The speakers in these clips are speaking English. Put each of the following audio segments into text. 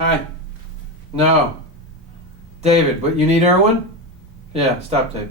Hi. No. David, but you need Irwin? Yeah, stop tape.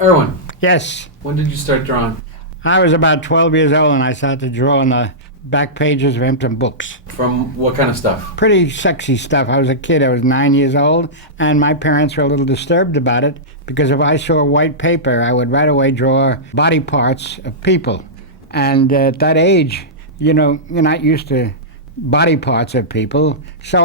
Irwin, Yes, when did you start drawing? I was about 12 years old and I started to draw on the back pages of empty books. From what kind of stuff? Pretty sexy stuff. I was a kid, I was 9 years old, and my parents were a little disturbed about it because if I saw white paper, I would right away draw body parts of people. And at that age, you're not used to body parts of people, so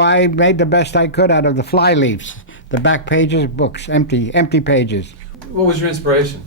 I made the best I could out of the flyleaves, the back pages of books, empty pages. What was your inspiration?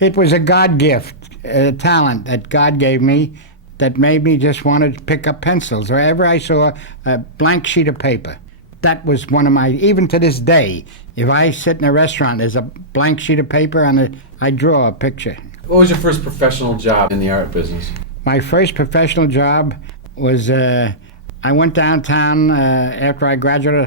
It was a God gift, a talent that God gave me that made me just want to pick up pencils. Wherever I saw a blank sheet of paper, that was one of my, even to this day, if I sit in a restaurant, there's a blank sheet of paper and I draw a picture. What was your first professional job in the art business? My first professional job was, I went downtown after I graduated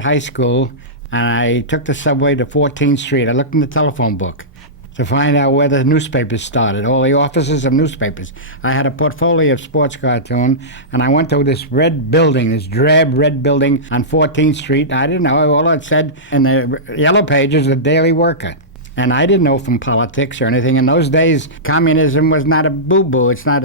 high school, and I took the subway to 14th Street. I looked in the telephone book to find out where the newspapers started, all the offices of newspapers. I had a portfolio of sports cartoon, and I went to this red building, this drab red building on 14th Street. I didn't know, all it said in the yellow pages, the Daily Worker. And I didn't know from politics or anything. In those days, communism was not a boo-boo. It's not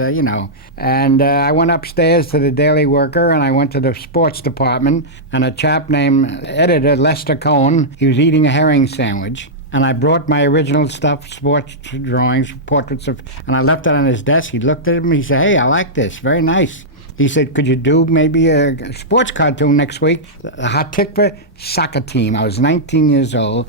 a. And I went upstairs to the Daily Worker, and I went to the sports department, and a chap named editor Lester Cohen, he was eating a herring sandwich. And I brought my original stuff, sports drawings, portraits of, and I left it on his desk. He looked at it and he said, "Hey, I like this, very nice." He said, "Could you do maybe a sports cartoon next week? The Hatikva soccer team." I was 19 years old.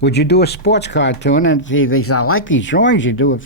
"Would you do a sports cartoon?" And he said, "I like these drawings you do,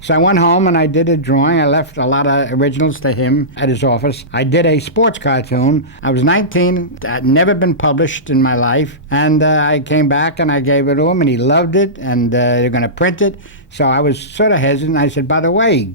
So I went home and I did a drawing. I left a lot of originals to him at his office. I did a sports cartoon. I was 19, I'd never been published in my life. And I came back and I gave it to him and he loved it and they're going to print it. So I was sort of hesitant. I said, "By the way, I'm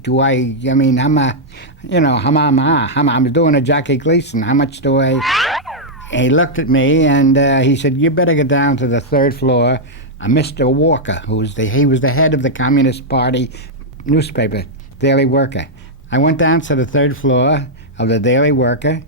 doing a Jackie Gleason. How much do I?" And he looked at me and he said, "You better get down to the third floor. Mr. Walker, he was the head of the Communist Party newspaper, Daily Worker." I went down to the third floor of the Daily Worker,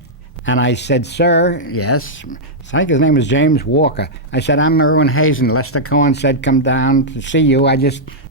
and I said, "Sir," yes, I think his name was James Walker. I said, "I'm Irwin Hasen. Lester Cohen said come down to see you.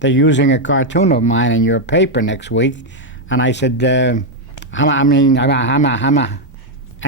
They're using a cartoon of mine in your paper next week." And I said, and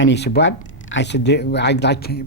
he said, "What?" I said, "I'd like to,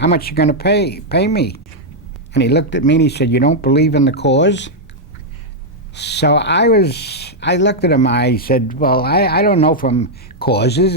how much you going to pay me?" And he looked at me and he said, "You don't believe in the cause?" So I looked at him, I said, "Well, I don't know from causes."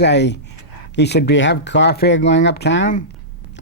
He said, "Do you have car fare going uptown?"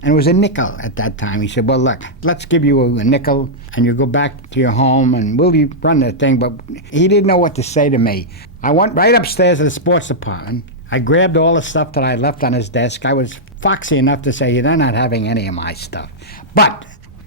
And it was a nickel at that time. He said, "Well, look, let's give you a nickel and you go back to your home and we'll run the thing." But he didn't know what to say to me. I went right upstairs to the sports department. I grabbed all the stuff that I left on his desk. I was foxy enough to say, "You're not having any of my stuff." But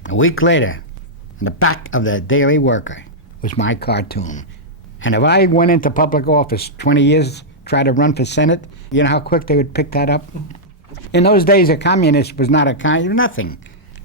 a week later, in the back of the Daily Worker, was my cartoon. And if I went into public office 20 years, tried to run for Senate, you know how quick they would pick that up? In those days, a communist was not nothing.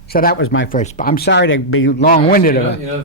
So that was my first. I'm sorry to be long-winded.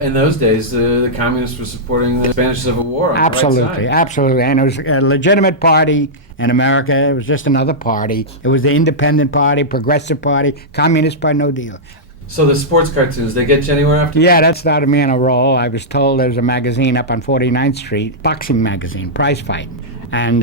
In those days, the communists were supporting the Spanish Civil War. On Absolutely, the right side. absolutely. And it was a legitimate party in America. It was just another party. It was the Independent Party, Progressive Party, Communist Party, no deal. So the sports cartoons, they get you anywhere after? Yeah, that started me on a roll. I was told there was a magazine up on 49th Street, boxing magazine, Prize Fight. And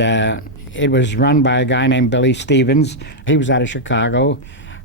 it was run by a guy named Billy Stevens. He was out of Chicago.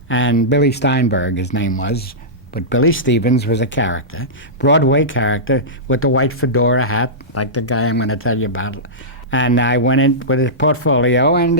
And Billy Steinberg, his name was. But Billy Stevens was a character, Broadway character, with the white fedora hat, like the guy I'm going to tell you about. And I went in with his portfolio, and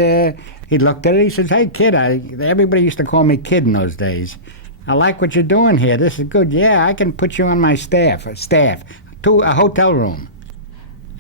he looked at it. He says, "Hey, kid," everybody used to call me kid in those days. "I like what you're doing here. This is good. Yeah, I can put you on my staff to a hotel room."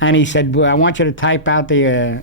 And he said, "Well, I want you to type out the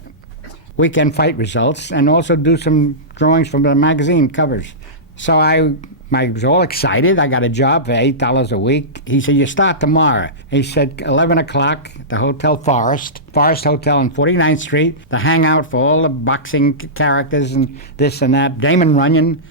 weekend fight results and also do some drawings from the magazine covers." So I was all excited. I got a job for $8 a week. He said, "You start tomorrow." He said, 11 o'clock, the Hotel Forest Hotel on 49th Street, the hangout for all the boxing characters and this and that. Damon Runyon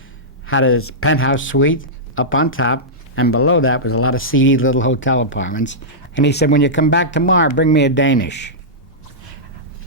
had his penthouse suite up on top, and below that was a lot of seedy little hotel apartments. And he said, "When you come back tomorrow, bring me a Danish."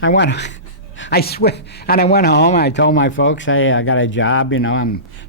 I went I swear. And I went home. I told my folks, hey, I got a job,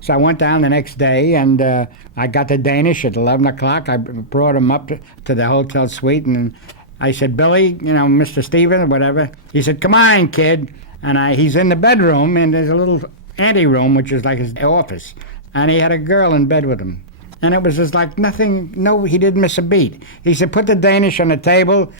So I went down the next day, and I got the Danish at 11 o'clock. I brought him up to the hotel suite, and I said, Billy, Mr. Steven or whatever. He said, come on, kid. And he's in the bedroom, and there's a little anteroom, which is like his office. And he had a girl in bed with him. And it was just like nothing, he didn't miss a beat. He said, put the Danish on the table,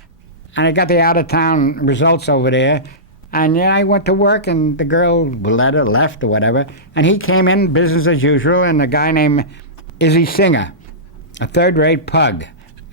and I got the out-of-town results over there. And I went to work, and the girl left or whatever. And he came in, business as usual, and a guy named Izzy Singer, a third-rate pug.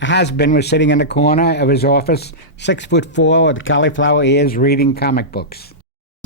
Has-been was sitting in the corner of his office, 6'4" with cauliflower ears, reading comic books.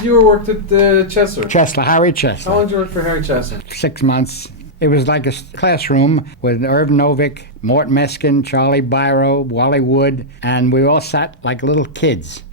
You worked at Chesler? Chesler, Harry Chesler. How long did you work for Harry Chesler? 6 months. It was like a classroom with Irv Novick, Mort Meskin, Charlie Biro, Wally Wood, and we all sat like little kids,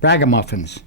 ragamuffins,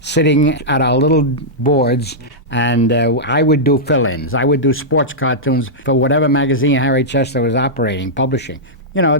sitting at our little boards, and I would do fill-ins. I would do sports cartoons for whatever magazine Harry Chesler was operating, publishing.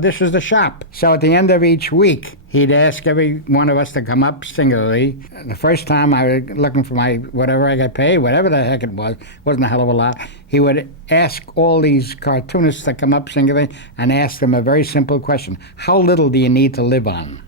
This was the shop. So at the end of each week, he'd ask every one of us to come up singularly. The first time I was looking for my whatever I got paid, whatever the heck it wasn't a hell of a lot. He would ask all these cartoonists to come up singularly and ask them a very simple question. How little do you need to live on?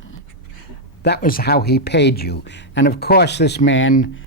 That was how he paid you. And of course, this man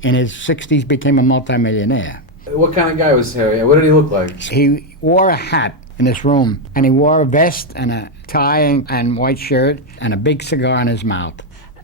in his 60s became a multimillionaire. What kind of guy was Harry? What did he look like? He wore a hat in this room, and he wore a vest and a tie and white shirt and a big cigar in his mouth,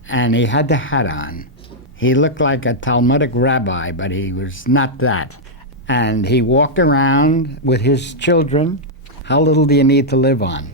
and he had the hat on. He looked like a Talmudic rabbi, but he was not that. And he walked around with his children. How little do you need to live on?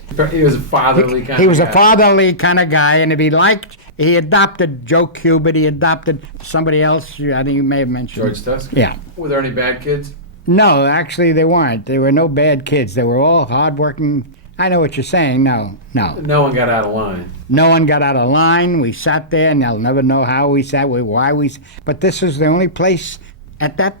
He was a fatherly kind of guy. He was a fatherly kind of guy, and if he liked, he adopted Joe Kubert, he adopted somebody else, I think you may have mentioned. George Tusk? Yeah. Were there any bad kids? No, actually they weren't. There were no bad kids. They were all hardworking. I know what you're saying. No. No one got out of line. No one got out of line. We sat there, and I'll never know how we sat, why we. But this was the only place, at that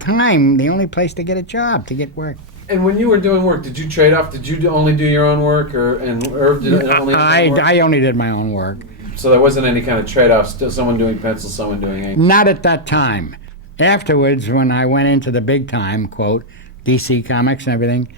time, the only place to get a job, to get work. And when you were doing work, did you trade off? Did you only do your own work, and Irv did only? I only did my own work. So there wasn't any kind of trade-off. Still, someone doing pencil, someone doing ink. Not at that time. Afterwards, when I went into the big time, quote, DC Comics and everything,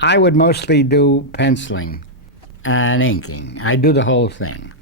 I would mostly do penciling and inking. I'd do the whole thing.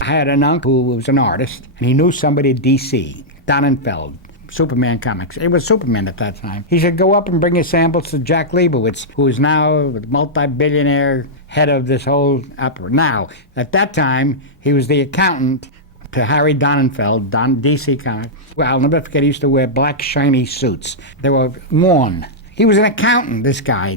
I had an uncle who was an artist, and he knew somebody at DC, Donenfeld, Superman Comics. It was Superman at that time. He said, go up and bring your samples to Jack Leibowitz, who is now the multi-billionaire head of this whole opera. Now, at that time, he was the accountant to Harry Donenfeld, DC Comics. Well, I'll never forget, he used to wear black shiny suits. They were worn. He was an accountant, this guy,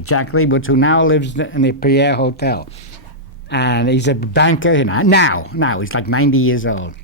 Jack Leibowitz, who now lives in the Pierre Hotel. And he's a banker now. He's like 90 years old.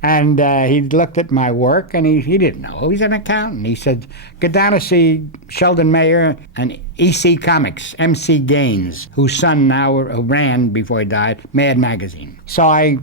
And he looked at my work, and he didn't know. He's an accountant. He said, go down to see Sheldon Mayer and EC Comics, MC Gaines, whose son now ran, before he died, Mad Magazine. So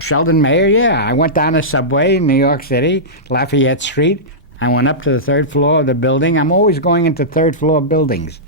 Sheldon Mayer, yeah. I went down the subway in New York City, Lafayette Street. I went up to the third floor of the building. I'm always going into third floor buildings.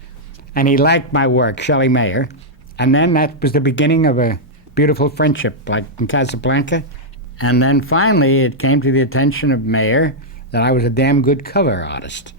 And he liked my work, Shelley Mayer. And then that was the beginning of a beautiful friendship, like in Casablanca. And then finally it came to the attention of Mayer that I was a damn good cover artist.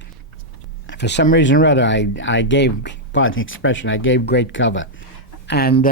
For some reason or other, I gave, pardon the expression, I gave great cover. And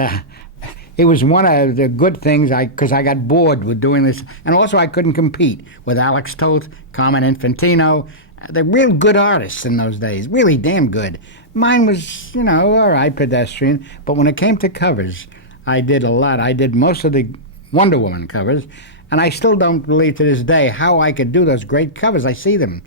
it was one of the good things, because I got bored with doing this. And also I couldn't compete with Alex Toth, Carmen Infantino. They're real good artists in those days, really damn good. Mine was, all right, pedestrian. But when it came to covers, I did a lot. I did most of the Wonder Woman covers. And I still don't believe to this day how I could do those great covers. I see them.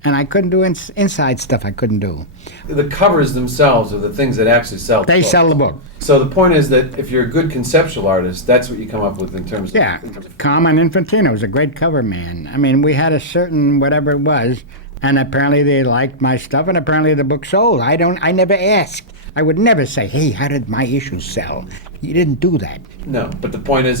And I couldn't do inside stuff I couldn't do. The covers themselves are the things that actually sell the book. They sell the book. So the point is that if you're a good conceptual artist, that's what you come up with in terms of... Yeah. Carmen Infantino was a great cover man. I mean, we had a certain whatever it was, and apparently they liked my stuff, and apparently the book sold. I never asked. I would never say, hey, how did my issues sell? You didn't do that. No, but the point is,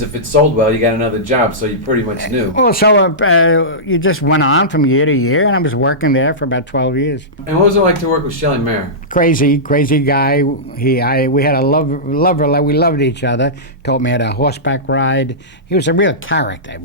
if it sold well, you got another job, so you pretty much knew. Well, so you just went on from year to year, and I was working there for about 12 years. And what was it like to work with Shelley Mayer? Crazy guy. We had a lover. We loved each other. Taught me how to horseback ride. He was a real character.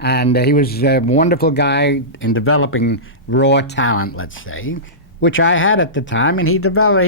And he was a wonderful guy in developing raw talent, let's say, which I had at the time. And he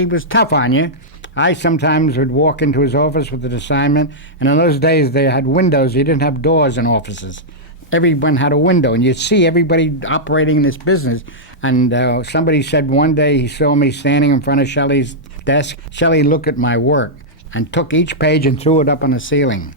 was tough on you. I sometimes would walk into his office with an assignment, and in those days they had windows. You didn't have doors in offices. Everyone had a window, and you'd see everybody operating in this business. And somebody said one day he saw me standing in front of Shelley's desk. Shelley looked at my work and took each page and threw it up on the ceiling.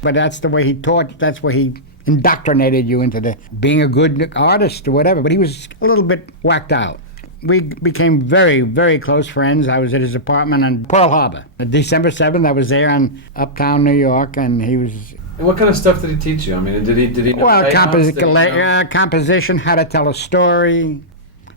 But that's the way he taught. That's where he indoctrinated you into being a good artist or whatever. But he was a little bit whacked out. We became very, very close friends. I was at his apartment on Pearl Harbor. December 7th, I was there on Uptown New York, and he was... And what kind of stuff did he teach you? I mean, did he know layouts? Composition, how to tell a story,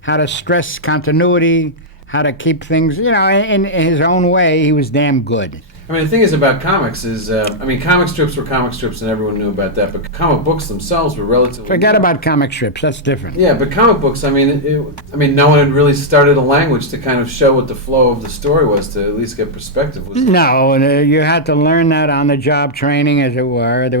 how to stress continuity, how to keep things, in his own way. He was damn good. I mean, the thing is about comics is, comic strips were comic strips and everyone knew about that, but comic books themselves were relatively... Forget about comic strips, that's different. Yeah, but comic books, no one had really started a language to kind of show what the flow of the story was, to at least get perspective. No, you had to learn that on-the-job training, as it were. There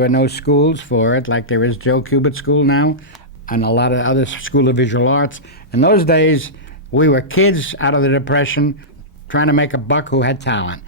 were no schools for it, like there is Joe Kubert School now, and a lot of other School of Visual Arts. In those days, we were kids out of the Depression trying to make a buck who had talent.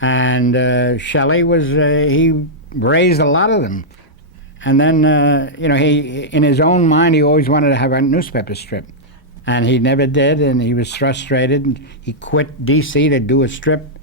And Shelley he raised a lot of them. And then, he, in his own mind, he always wanted to have a newspaper strip. And he never did, and he was frustrated. He quit D.C. to do a strip.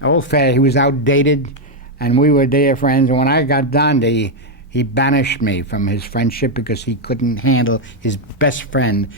He was outdated, and we were dear friends. And when I got Dondi, he banished me from his friendship because he couldn't handle his best friend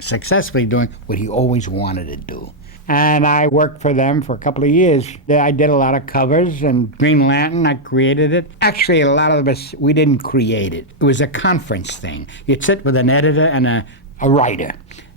successfully doing what he always wanted to do. And I worked for them for a couple of years. I did a lot of covers, and Green Lantern, I created it. Actually, a lot of us, we didn't create it. It was a conference thing. You'd sit with an editor and a writer,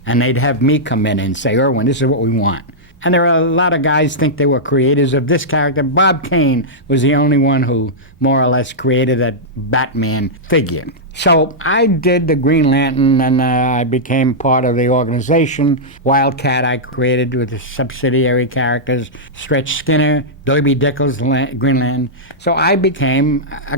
and they'd have me come in and say, Irwin, this is what we want. And there are a lot of guys think they were creators of this character. Bob Kane was the only one who more or less created that Batman figure. So I did the Green Lantern, and I became part of the organization. WildCat I created with the subsidiary characters, Stretch Skinner, Derby Dickles, Green Lantern. So I became a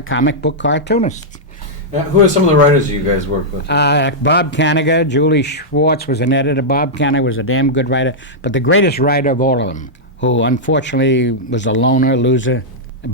comic book cartoonist. Who are some of the writers you guys worked with? Bob Kanigher, Julie Schwartz was an editor. Bob Kanigher was a damn good writer. But the greatest writer of all of them, who unfortunately was a loser,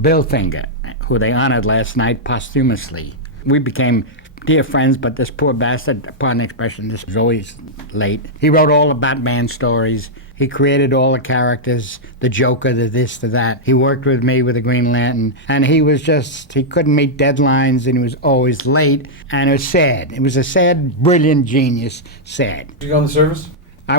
Bill Finger, who they honored last night posthumously. We became dear friends, but this poor bastard, pardon the expression, this was always late. He wrote all the Batman stories. He created all the characters, the Joker, the this, the that. He worked with me with the Green Lantern, and he couldn't meet deadlines, and he was always late, and it was sad. It was a sad, brilliant genius, sad. Did you go in the service? I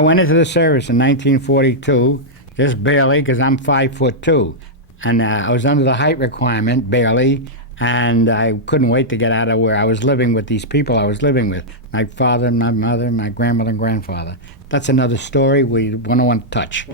went into the service in 1942, just barely, because I'm 5'2", and I was under the height requirement, barely, and I couldn't wait to get out of where I was living with these people I was living with. My father, my mother, my grandmother, and grandfather. That's another story we don't want to touch.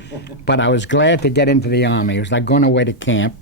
But I was glad to get into the Army. It was like going away to camp.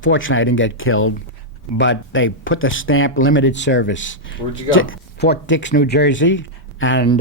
Fortunately, I didn't get killed, but they put the stamp limited service. Where'd you go? Fort Dix, New Jersey, and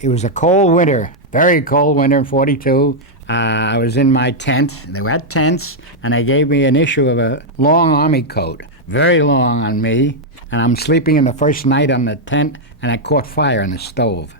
it was a cold winter, very cold winter in 42. I was in my tent. They had tents, and they gave me an issue of a long army coat, very long on me, and I'm sleeping in the first night on the tent, and I caught fire in the stove.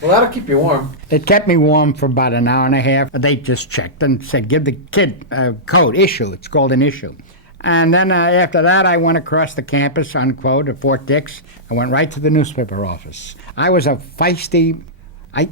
Well, that'll keep you warm. It kept me warm for about an hour and a half. They just checked and said, give the kid a coat, issue. It's called an issue. And then after that, I went across the campus, unquote, at Fort Dix. I went right to the newspaper office. I was a feisty...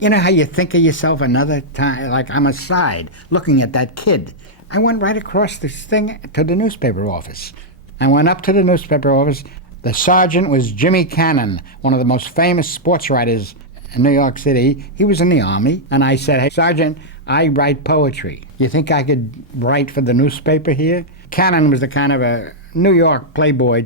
you know how you think of yourself another time, like I'm aside, looking at that kid. I went right across this thing to the newspaper office. I went up to the newspaper office. The sergeant was Jimmy Cannon, one of the most famous sports writers in New York City. He was in the Army. And I said, hey, Sergeant, I write poetry. You think I could write for the newspaper here? Cannon was the kind of a New York playboy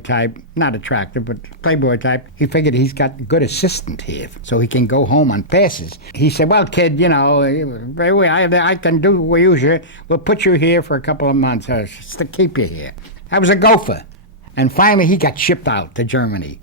type, not attractive, but playboy type. He figured he's got a good assistant here, so he can go home on passes. He said, well, kid, you know, I can do what you usually. We'll put you here for a couple of months just to keep you here. I was a gopher. And finally, he got shipped out to Germany.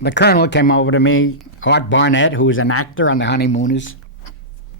The colonel came over to me, Art Barnett, who was an actor on The Honeymooners,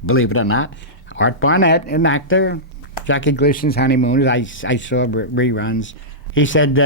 believe it or not. Art Barnett, an actor, Jackie Gleason's Honeymooners. I saw reruns. He said,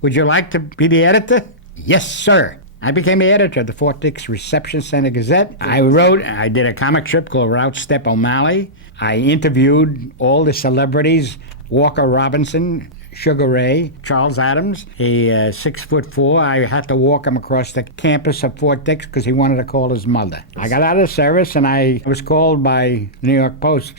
would you like to be the editor? Yes, sir. I became the editor of the Fort Dix Reception Center Gazette. I did a comic strip called Route Step O'Malley. I interviewed all the celebrities, Walker Robinson, Sugar Ray, Charles Adams. He 6'4". I had to walk him across the campus of Fort Dix because he wanted to call his mother. I got out of the service and I was called by the New York Post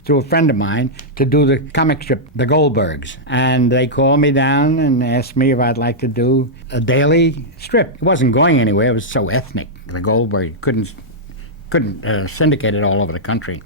through a friend of mine to do the comic strip, The Goldbergs. And they called me down and asked me if I'd like to do a daily strip. It wasn't going anywhere. It was so ethnic. The Goldbergs couldn't syndicate it all over the country.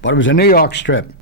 But it was a New York strip.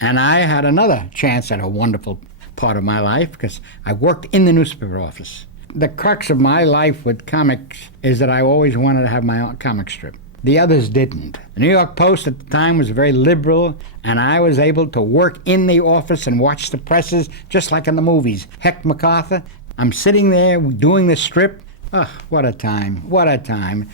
And I had another chance at a wonderful part of my life because I worked in the newspaper office. The crux of my life with comics is that I always wanted to have my own comic strip. The others didn't. The New York Post at the time was very liberal, and I was able to work in the office and watch the presses just like in the movies. Heck MacArthur, I'm sitting there doing the strip. Oh, what a time, what a time.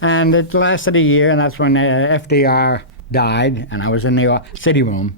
And it lasted a year, and that's when FDR died, and I was in the city room.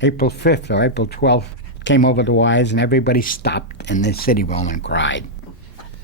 April 5th or April 12th, came over the wires, and everybody stopped in the city room and cried.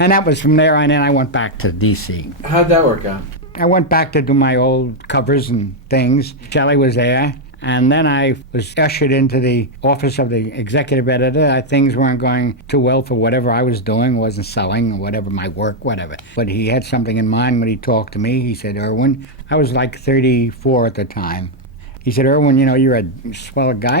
And that was from there on in. I went back to D.C. How'd that work out? I went back to do my old covers and things. Shelley was there, and then I was ushered into the office of the executive editor. Things weren't going too well for whatever I was doing, wasn't selling, or whatever, my work, whatever. But he had something in mind when he talked to me. He said, Irwin, I was like 34 at the time. He said, Irwin, you're a swell guy,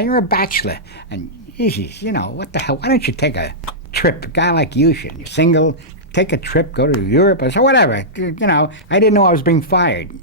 you're a bachelor, and easy, what the hell, why don't you take a trip? A guy like you should. You're single, take a trip, go to Europe, or so whatever. I didn't know I was being fired.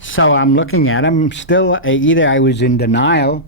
So I'm looking at him, still, either I was in denial,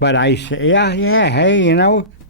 but I say, yeah, hey,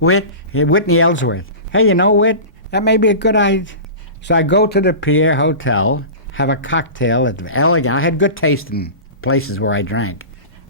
Whitney Ellsworth. Hey, Whit, that may be a good idea. So I go to the Pierre Hotel, have a cocktail at the Elegant. I had good taste in places where I drank.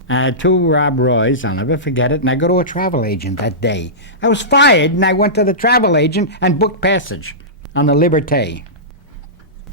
I had 2 Rob Roys, I'll never forget it, and I go to a travel agent that day. I was fired, and I went to the travel agent and booked passage on the Liberté.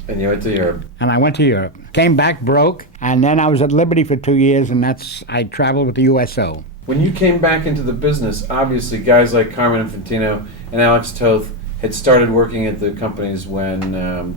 And you went to Europe? And I went to Europe. Came back broke, and then I was at Liberty for 2 years, and I traveled with the USO. When you came back into the business, obviously guys like Carmen Infantino and Alex Toth had started working at the companies when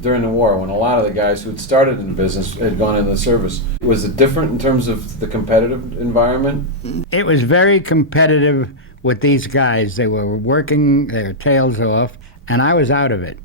during the war, when a lot of the guys who had started in the business had gone into the service. Was it different in terms of the competitive environment? It was very competitive with these guys. They were working their tails off, and I was out of it.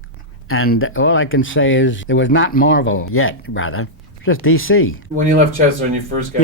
And all I can say is there was not Marvel yet, rather, just DC. When you left Chesler and you first got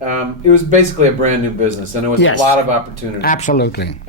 in, it was basically a brand new business, and there was a lot of opportunity. Absolutely.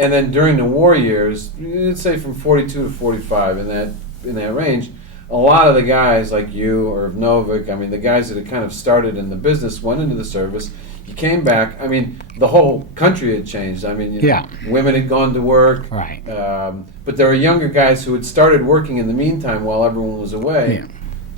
And then during the war years, let's say from 42 to 45, in that range, a lot of the guys like you or Novik, the guys that had kind of started in the business went into the service. You came back. The whole country had changed. Women had gone to work. Right. But there were younger guys who had started working in the meantime while everyone was away. Yeah.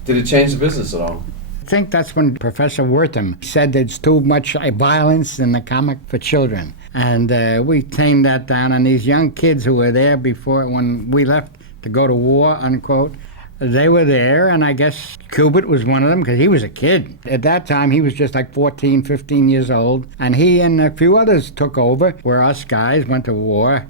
Did it change the business at all? I think that's when Professor Wortham said there's too much violence in the comic for children. And we tamed that down, and these young kids who were there before, when we left to go to war, unquote, they were there, and I guess Kubert was one of them because he was a kid. At that time, he was just like 14, 15 years old, and he and a few others took over, where us guys went to war,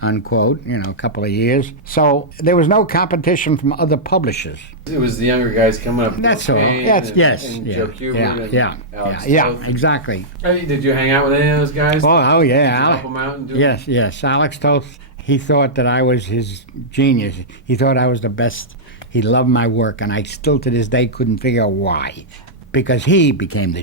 unquote, a couple of years. So there was no competition from other publishers. It was the younger guys coming up. That's all. Yes. And Joe Kubert and Alex Toth. Exactly. Did you hang out with any of those guys? Oh yeah. Did you help them out and do Yes. Alex Toth, he thought that I was his genius. He thought I was the best. He loved my work, and I still to this day couldn't figure out why. Because he became the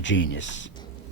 genius.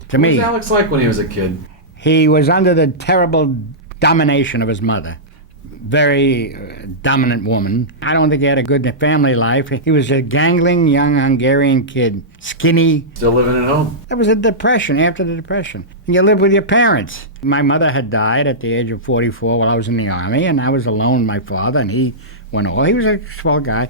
To me. What was Alex like when he was a kid? He was under the terrible domination of his mother. Very dominant woman. I don't think he had a good family life. He was a gangling young Hungarian kid, skinny. Still living at home? That was a depression, after the depression. And you live with your parents. My mother had died at the age of 44 while I was in the Army, and I was alone with my father, and he went off. He was a swell guy.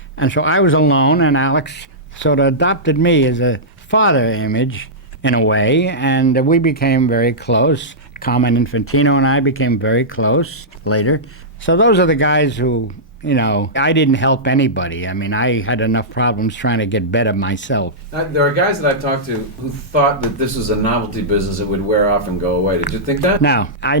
And so I was alone, and Alex sort of adopted me as a father image, in a way, and we became very close. Carmen Infantino and I became very close later. So those are the guys who You know, I didn't help anybody. I mean, I had enough problems trying to get better myself. There are guys that I've talked to who thought that this was a novelty business that would wear off and go away. Did you think that? No, I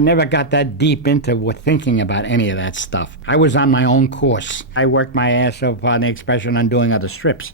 never got that deep into thinking about any of that stuff. I was on my own course. I worked my ass off, pardon the expression, on doing other strips.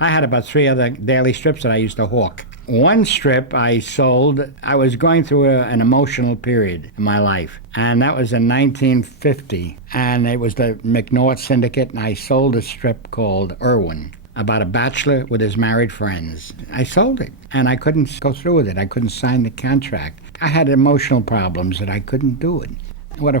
I had about 3 other daily strips that I used to hawk. One strip I sold, I was going through an emotional period in my life, and that was in 1950, and it was the McNaught Syndicate, and I sold a strip called Irwin, about a bachelor with his married friends. I sold it, and I couldn't go through with it. I couldn't sign the contract. I had emotional problems that I couldn't do it. What a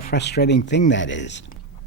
frustrating thing that is.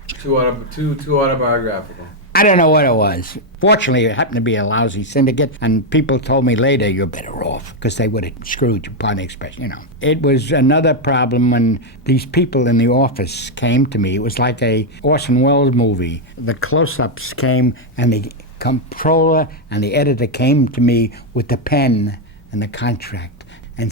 Too autobiographical. I don't know what it was. Fortunately, it happened to be a lousy syndicate, and people told me later, you're better off, because they would have screwed you, pardon the expression, you know. It was another problem when these people in the office came to me. It was like a Orson Welles movie. The close-ups came, and the comptroller and the editor came to me with the pen and the contract and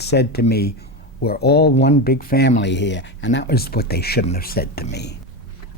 said to me, we're all one big family here. And that was what they shouldn't have said to me.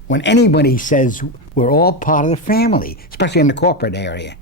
When anybody says we're all part of the family, especially in the corporate area.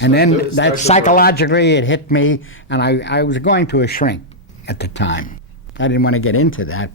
And then that psychologically it hit me, and I was going to a shrink at the time. I didn't want to get into that,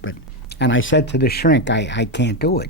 and I said to the shrink, I can't do it.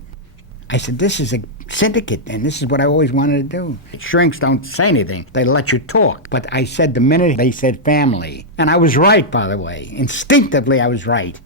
I said, this is a syndicate, and this is what I always wanted to do. Shrinks don't say anything. They let you talk. But I said the minute they said family, and I was right, by the way. Instinctively, I was right.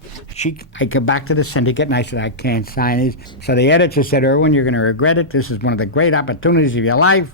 I came back to the syndicate, and I said, I can't sign this. So the editor said, Irwin, you're going to regret it. This is one of the great opportunities of your life.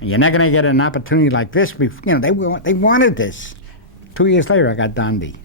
And you're not going to get an opportunity like this. You know, they wanted this. 2 years later, I got Dondi.